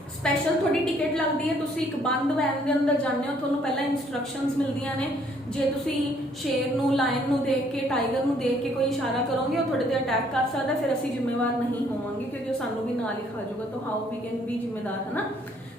ਸਪੈਸ਼ਲ ਤੁਹਾਡੀ ਟਿਕਟ ਲੱਗਦੀ ਹੈ। ਤੁਸੀਂ ਇੱਕ ਬੰਦ ਵੈਨ ਦੇ ਅੰਦਰ ਜਾਂਦੇ ਹੋ, ਤੁਹਾਨੂੰ ਪਹਿਲਾਂ ਇਨਸਟਰਕਸ਼ਨਸ ਮਿਲਦੀਆਂ ਨੇ। ਜੇ ਤੁਸੀਂ ਸ਼ੇਰ ਨੂੰ, ਲਾਇਨ ਨੂੰ ਦੇਖ ਕੇ, ਟਾਈਗਰ ਨੂੰ ਦੇਖ ਕੇ ਕੋਈ ਇਸ਼ਾਰਾ ਕਰੋਗੇ ਉਹ ਤੁਹਾਡੇ ਤੇ ਅਟੈਕ ਕਰ ਸਕਦਾ, ਫਿਰ ਅਸੀਂ ਜ਼ਿੰਮੇਵਾਰ ਨਹੀਂ ਹੋਵਾਂਗੇ ਕਿਉਂਕਿ ਉਹ ਸਾਨੂੰ ਵੀ ਨਾਲ ਹੀ ਖਾ ਜਾਊਗਾ। ਤਾਂ ਹਾਊ ਵੀ ਕੈਨ ਬੀ ਜ਼ਿੰਮੇਦਾਰ, ਹੈ ਨਾ।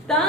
ਤਾਂ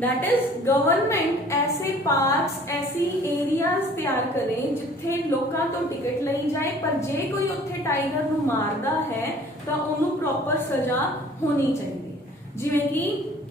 दैट इज गवर्नमेंट ऐसे पार्क्स, ऐसी एरियाज तैयार करे जिथे लोगों तो टिकट लई जाए, पर जे कोई उत्थे टाइगर नूं मारदा है तो उन्होंने प्रॉपर सजा होनी चाहिए। जिवें कि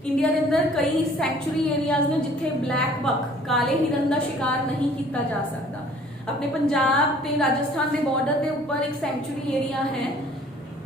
इंडिया के अंदर कई सैंचुरी एरियाज ने जिथे ब्लैक बक, काले हिरन का शिकार नहीं किया जा सकता। अपने पंजाब ते राजस्थान के बॉर्डर के ऊपर एक सैंचुरी एरिया है,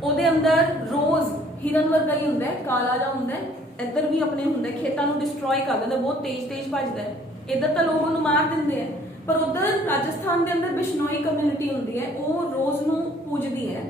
ਉਹਦੇ अंदर रोज हिरन वर्गा ही हुंदा है, काला जिहा हुंदा है। इधर भी अपने हुंदा है, खेतां नूं डिस्ट्रॉय कर दिंदा, बहुत तेज भजदा है। इधर तो लोग उहनूं मार दिंदे हैं, पर उधर राजस्थान के अंदर बिश्नोई कम्यूनिटी हुंदी है, वो रोज नूं पूजदी है।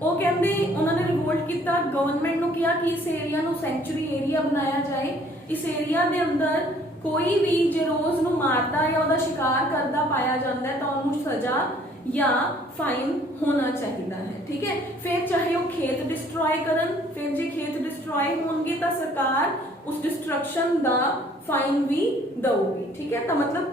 वो कहंदे उन्होंने रिवोल्ट किया, गवर्नमेंट नूं कहा कि इस एरिया नूं सैंचुरी एरिया बनाया जाए। इस एरिया के अंदर कोई भी जे रोज नूं मारदा या उहदा शिकार करदा पाया जाता है तो उन्होंने सजा या फाइन होना चाहिए है, ठीक है। फिर चाहे वो खेत डिस्ट्रॉय करन, फिर जे खेत डिस्ट्रॉय होंगे तो सरकार उस डिस्ट्रक्शन का फाइन भी देगी, ठीक है। तो मतलब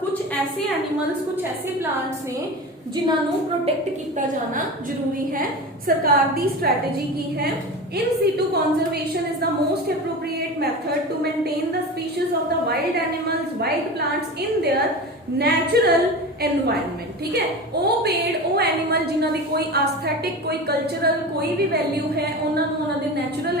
कुछ ऐसे एनिमल्स, कुछ ऐसे प्लांट्स ने जिन्होंने प्रोटेक्ट किया जाना जरूरी है। सरकार की स्ट्रैटेजी की है, in situ conservation is the most appropriate method to maintain the species of the wild animals, wild plants in their natural environment, ठीक है। वो पेड़, वो एनिमल जिन्हों की कोई एस्थेटिक, कोई कल्चरल, कोई भी वैल्यू है, उन्होंने नैचुरल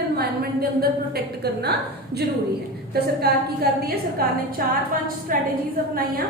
एनवायरनमेंट के अंदर प्रोटेक्ट करना जरूरी है। तो सरकार की करती है, सरकार ने 4-5 स्ट्रैटेजीज अपनाई।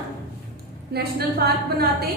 नेशनल पार्क बनाते,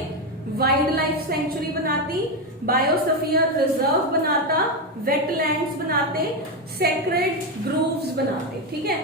वाइल्ड लाइफ सेंचुरी बनाती, बायोस्फीयर रिजर्व बनाता, वेटलैंड्स बनाते, सेक्रेड ग्रूव्स बनाते, ठीक है।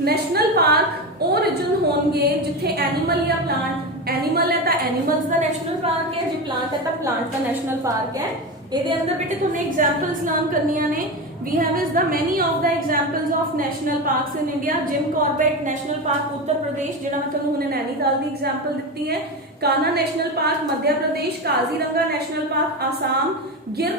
नेशनल पार्क वो रीजन होंगे जिथे एनिमल या प्लांट, एनिमल है तो एनिमल्स का नेशनल पार्क है, जो प्लांट है तो प्लांट का नेशनल पार्क है। ये अंदर बेटे तुमने एग्जाम्पल्स नाम करनिया ने we have is the many of the examples of national parks in India. Jim Corbett National Park Uttar Pradesh, जिहड़ा मैं तुहानू हुणे नैनीताल दी एग्जांपल दित्ती है, Kanha national park Madhya Pradesh, Kaziranga national park Assam, गिर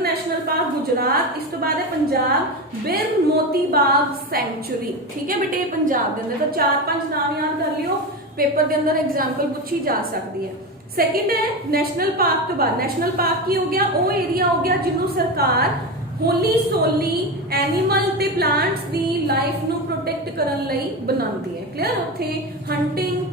नेशनल पार्क गुजरात, इस तो बाद है पंजाब बिर मोती बाग सेंचुरी। ठीक है बेटे, पंजाब के अंदर तो 4-5 नाम याद कर लियो, पेपर के अंदर एग्जांपल पूछी जा सकती है। सेकंड है नेशनल पार्क तो बाद नेशनल पार्क की हो गया, वो एरिया हो गया जिन्हों सरकार होली सोली एनिमल ते प्लांट्स दी लाइफ नू प्रोटेक्ट करन लई बनांदी है। क्लियर, उत्थे hunting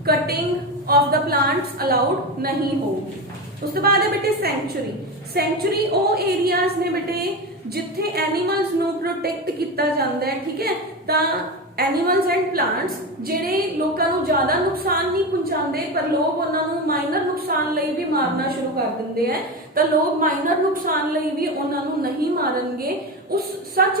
cutting of the plants allowed नहीं होगी। उस तो बाद है बेटे सेंचुरी। सेंचुरी ओ एरियाज ने बेटे जिथे एनिमल्स नू प्रोटेक्ट किया जाता है। ठीक है, ता एनिमल्स एंड प्लांट्स जिहड़े लोकां नू ज्यादा नुकसान नहीं पहुंचाते पर लोग उन्हां नू माइनर नुकसान लई भी मारना शुरू कर दिंदे हैं, तो लोग माइनर नुकसान लई भी उन्हां नू नहीं मारनगे। उस such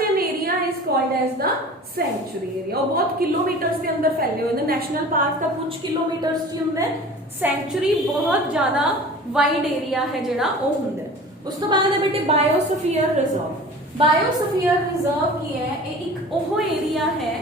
an area is called as the sanctuary area. और बहुत किलोमीटर्स के अंदर फैले हुए हैं। नेशनल पार्क का कुछ किलोमीटर्स च हुंदा है, सेंचुरी बहुत ज्यादा वाइड एरिया है जिहड़ा वो हुंदा है। उस तो बाद है बेटे बायोस्फीयर रिजर्व। बायोस्फीयर रिजर्व की है, एक ओह एरिया है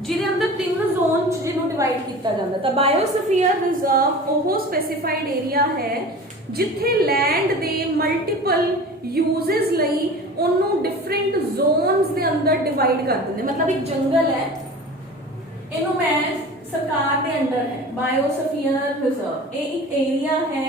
जिहदे अंदर 3 जोन जिन्हों डिवाइड किया जाता है। बायोस्फीयर रिजर्व ओह स्पेसिफाइड एरिया है जिथे लैंड दे मल्टीपल यूजेस लई उन्होंने डिफरेंट जोन्स दे अंदर डिवाइड कर देंगे। मतलब एक जंगल है, इन्हों मैं सरकार के अंडर है बायोस्फीयर रिजर्व। ये एक एरिया है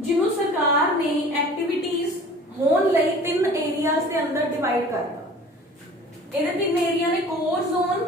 जिन्हों सरकार ने एक्टिविटीज होने लई 3 एरियाज के अंदर डिवाइड करता। ये 3 एरिया ने core zone,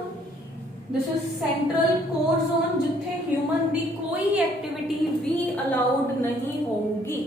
this is central core zone जिथे ह्यूमन की कोई एक्टिविटी भी अलाउड नहीं होगी।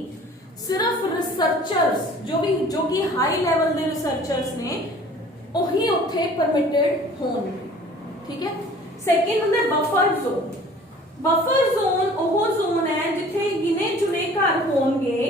सिर्फ रिसर्चर्स जो कि हाई लेवल के रिसर्चर्स ने वही उत्थे परमिटेड होंगे। ठीक है, सेकंड होंगे बफर जोन। बफर जोन वो जोन है जिथे गिने चुने घर होंगे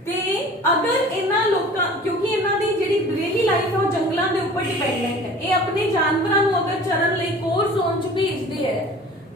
ते अगर इन्हां लोकां, क्योंकि इन्हां दी जिहड़ी डेली लाइफ है वो जंगलों के ऊपर डिपेंडेंट है, ये अपने जानवरों को अगर चरण लई कोर जोन च भेजते हैं,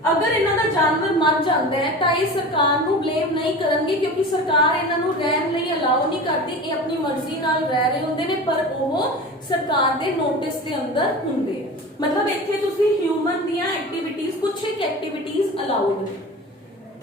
अगर इन्हां दा जानवर मर जाता है तो ये सरकार नूं ब्लेम नहीं करनगे क्योंकि सरकार इन्हां नूं रहन लई अलाउ नहीं करती। ये अपनी मर्जी नाल रह रहे हुंदे ने पर वो सरकार दे नोटिस के अंदर हुंदे। मतलब इत्थे तुसीं ह्यूमन दियां एक्टिविटीज कुछ एक एक्टिविटीज अलाउड ने।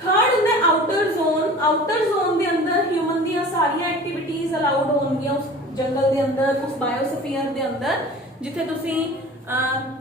थर्ड होंगे आउटर जोन। आउटर जोन के अंदर ह्यूमन दी सारियां एक्टिविटीज अलाउड होंगियां उस जंगल के अंदर, उस बायोस्फीयर के अंदर जिथे तुसीं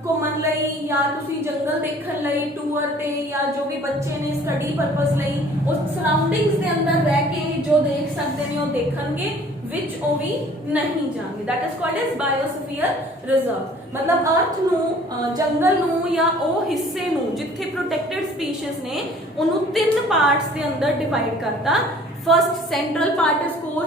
घूमन लई या तुसीं जंगल देखण लई टूर ते या जो भी बच्चे ने स्टडी पर्पस लई उस सराउंडिंग्स के अंदर रह के जो देख सकते हैं वो देखणगे, विच वो भी नहीं जाएंगे। That is called as biosphere reserve. मतलब अर्थ नूं जंगल नूं या वो हिस्से नूं जिथे प्रोटेक्टेड स्पीशीज ने उन्होंने 3 पार्ट्स के अंदर डिवाइड करता। First central part is core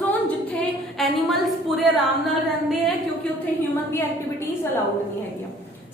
zone जिथे एनिमल्स पूरे आराम नाल रहंदे हैं क्योंकि उत्थे ह्यूमन दी एक्टिविटीज अलाउड नहीं है।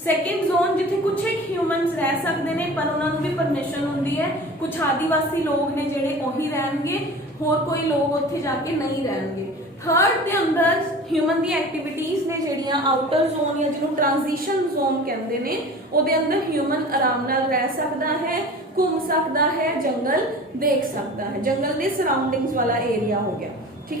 सेकेंड जोन जिथे कुछ एक ह्यूमनस रह सकते हैं पर उन्होंने भी परमिशन होंदी है, कुछ आदिवासी लोग ने जिहड़े वही रहणगे, होर कोई लोग उत्थे जाके नहीं रहणगे। थर्ड के अंदर ह्यूमन दी एक्टिविटीज ने जिहड़ियां आउटर जोन या जिन्होंने ट्रांजिशन जोन कहते हैं, उहदे अंदर ह्यूमन आराम नाल रह सकता है, घूम सकता है, जंगल देख सकता है, जंगल के सराउंडिंग्स वाला एरिया हो गया। ठीक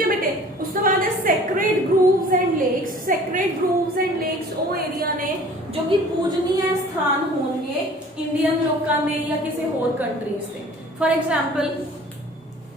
है बेटे, उस तो बाद है sacred groves and lakes. Sacred groves and lakes वो एरिया ने जो कि पूजनीय स्थान होंगे इंडियन लोगों के या किसी होर कंट्रीज से। फॉर एग्जाम्पल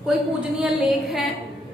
कोई पूजनीय लेक है,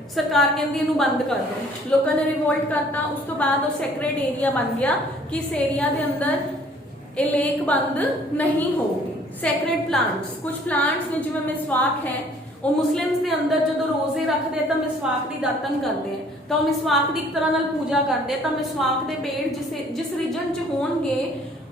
सरकार कहती इनू बंद कर दो, लोगों ने रिवोल्ट करता, उस तो बाद वो सेक्रेड एरिया बन गया कि इस एरिया के अंदर ये लेक बंद नहीं होगी। सेक्रेड प्लांट्स, कुछ प्लांट्स ने जिवें मिसवाक है, वो मुस्लिम्स के अंदर जो रोजे रखते हैं तो मिसवाक की दातन करते हैं, तो मिसवाक की एक तरह नाल पूजा करते हैं, तो मिसवाक के पेड़ जिस रीजन च होणगे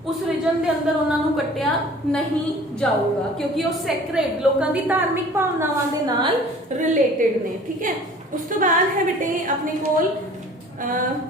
उस रीजन के अंदर उन्होंने कट्टिया नहीं जाऊगा क्योंकि वो सैक्रेड लोगों की धार्मिक भावनावां दे नाल रिलेटेड ने। ठीक है, उस तो बाद है बेटे अपने कोल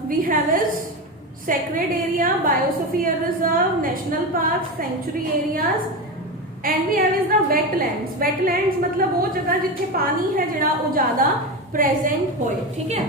we have is sacred area, biosphere reserve, national park, sanctuary areas and we have is the wetlands. Wetlands मतलब वो जगह जिथे पानी है जिहड़ा वो ज्यादा प्रेजेंट होए। ठीक है,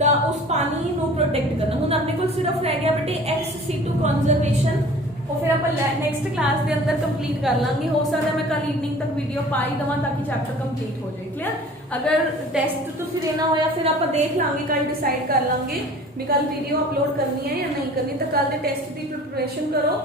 तो उस पानी को प्रोटेक्ट करना। हुण अपने को सिर्फ रह गया बेटे SC2 कंजरवेशन, और फिर आप नैक्सट क्लास के अंदर कंप्लीट कर लांगे। हो सकता है मैं कल इवनिंग तक वीडियो पा ही देवां ताकि चैप्टर कंप्लीट हो जाए। क्लियर, अगर टेस्ट तुसीं देना होया फिर आप देख लांगे, कल डिसाइड कर लांगे भी कल वीडियो अपलोड करनी है या नहीं करनी, तो कल के टेस्ट की प्रिपरेशन करो।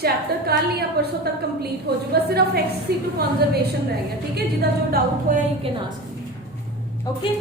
चैप्टर कल या परसों तक कंप्लीट हो जाएगा, सिर्फ एक्ससी टू कंजर्वेशन रह गया, ठीक है। जिदा जो डाउट होया you can ask me. Okay,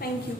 thank you.